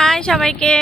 High সবাইকে,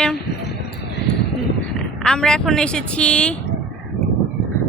আমরা এখন এসেছি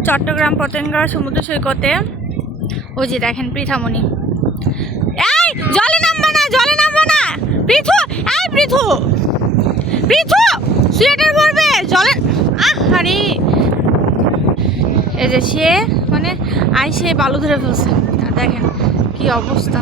চট্টগ্রাম পতেঙ্গা সমুদ্র সৈকতে। ওই যে দেখেন পৃথামণি, এই জলে নামবা না, জলে নামবা না পৃথু, এই পৃথু পৃথু সোয়েটার পরবে জলে। আরে এই যে সে মানে আইসে বালু ধরে ফেলছে, দেখেন কি অবস্থা।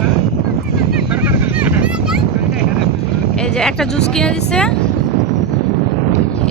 এই যে একটা জুস কিনে দিছে,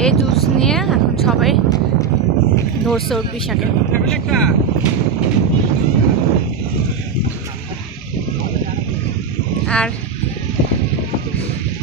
এই জুস নিয়ে এখন সবাই ধরছে ওর পিসাকে। আর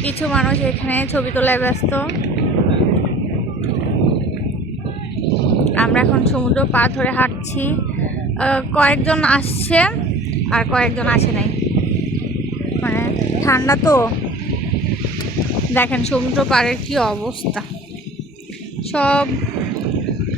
কিছু মানুষ এখানে ছবি তোলায় ব্যস্ত। আমরা এখন সমুদ্র পার ধরে হাঁটছি, কয়েকজন আসছে আর কয়েকজন আসে নাই, মানে ঠান্ডা তো। দেখেন সমুদ্র পাড়ের কি অবস্থা, সব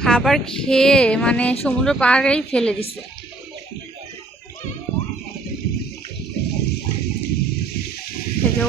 খাবার খেয়ে মানে সমুদ্র পাড়েই ফেলে দিছে।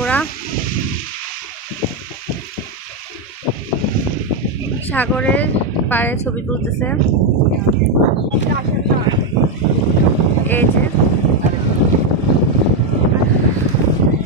ওরা সাগরের পাড়ে ছবি তুলতেছে। এই যে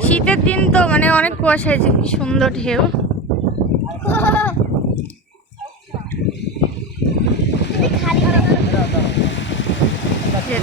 শীতের দিন তো মানে অনেক কুয়াশা, হয়েছে কি সুন্দর ঢেউ।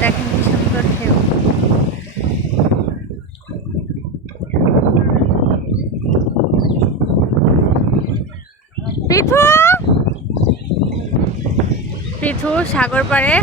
দেখেন কি সুন্দর ঢেউ। পৃথু পৃথু সাগর পাড়ে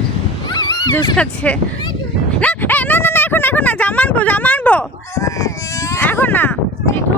জুস খাচ্ছে। না না না, এখন এখন না, জামানবো জামানবো এখন না। পৃথু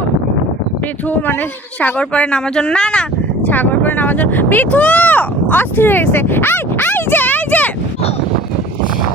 পৃথু মানে সাগর পাড়ে নামার জন্য, না না সাগর পাড়ে নামার জন্য পৃথু অস্থির হয়ে গেছে। এই যে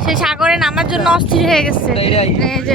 সে সাগরে নামার জন্য অস্থির হয়ে গেছে। এই যে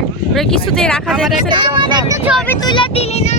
কিছুতেই রাখা যাচ্ছে না। ছবি তুলে দিলি না।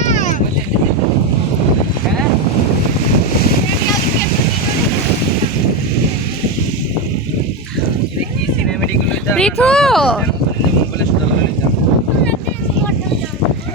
পৃথু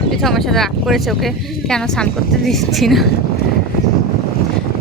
পৃথু আমার সাথে রাগ করেছে, ওকে কেন স্নান করতে দিচ্ছি না।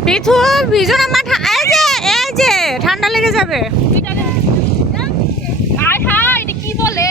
পৃথু ভিজো না, এই যে ঠান্ডা লেগে যাবে,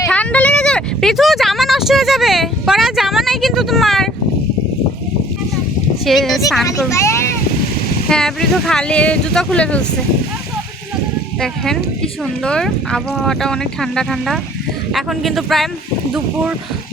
ঠান্ডা লেগে যাবে। পৃথু জামা নষ্ট হয়ে যাবে, পরা জামা নাই কিন্তু তোমার। সে স্নান করবে। হ্যাঁ পৃথু খালি জুতা খুলে ফেলছে। দেখেন কি সুন্দর আবহাওয়াটা, অনেক ঠান্ডা ঠান্ডা। এখন কিন্তু প্রায় দুপুর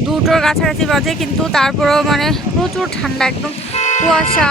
2টোর কাছাকাছি বাজে, কিন্তু তারপরেও মানে প্রচুর ঠান্ডা, একদম কুয়াশা।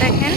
দেখেন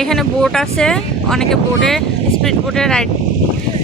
এখানে বোট আছে, অনেকে বোটে স্পিড বোটে রাইড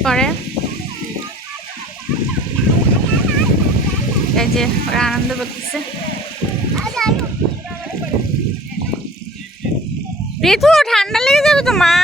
করে। এই যে ওরা আনন্দ করতেছে। পৃথু ঠান্ডা লেগে যাবে তো মা।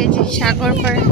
এই যে সাগর পাড়ে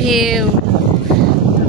ঢেউ,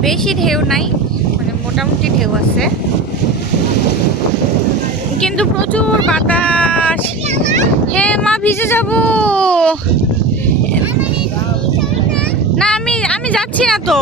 বেশি ঢেউ নাই, মানে মোটামুটি ঢেউ আছে, কিন্তু প্রচুর বাতাস। হ্যাঁ মা ভিজে যাব না, আমি যাচ্ছি না তো।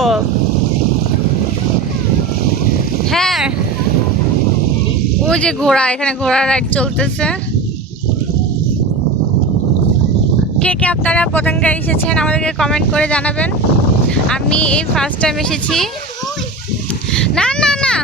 হ্যাঁ ওই যে ঘোড়া, এখানে ঘোড়া রাইড চলতেছে। কে কে আপনারা পতেঙ্গা এসেছেন আমাদেরকে কমেন্ট করে জানাবেন। আমি এই ফার্স্ট টাইম এসেছি। না না না,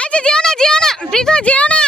এই যে যেও না পৃথু, যেও না,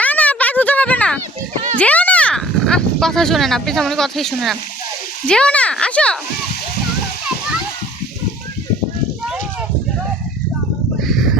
না না পা ধুতে হবে না, যেও না। কথা শুনে না পৃথামণি, কথাই শুনে না, যেও না, আসো।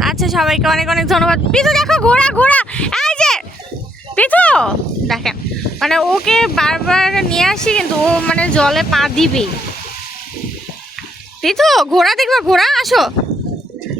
আচ্ছা সবাইকে অনেক অনেক ধন্যবাদ। পৃথু দেখো ঘোড়া ঘোড়া, এই যে পৃথু দেখেন, মানে ওকে বারবার নিয়ে আসি কিন্তু ও মানে জলে পা দিবেই। পৃথু ঘোড়া দেখবে, ঘোড়া, আসো।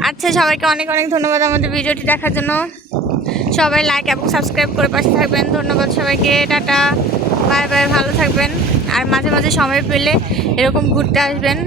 আচ্ছা সবাইকে অনেক অনেক ধন্যবাদ আমাদের ভিডিওটি দেখার জন্য। সবাই লাইক এবং সাবস্ক্রাইব করে পাশে থাকবেন। ধন্যবাদ সবাইকে, টাটা, বাই বাই, ভালো থাকবেন। আর মাঝে মাঝে সময় পেলে এরকম ঘুরতে আসবেন।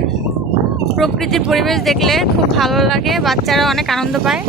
প্রকৃতির পরিবেশ দেখলে খুব ভালো লাগে, বাচ্চারা অনেক আনন্দ পায়।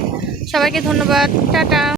সবাইকে ধন্যবাদ, টাটা।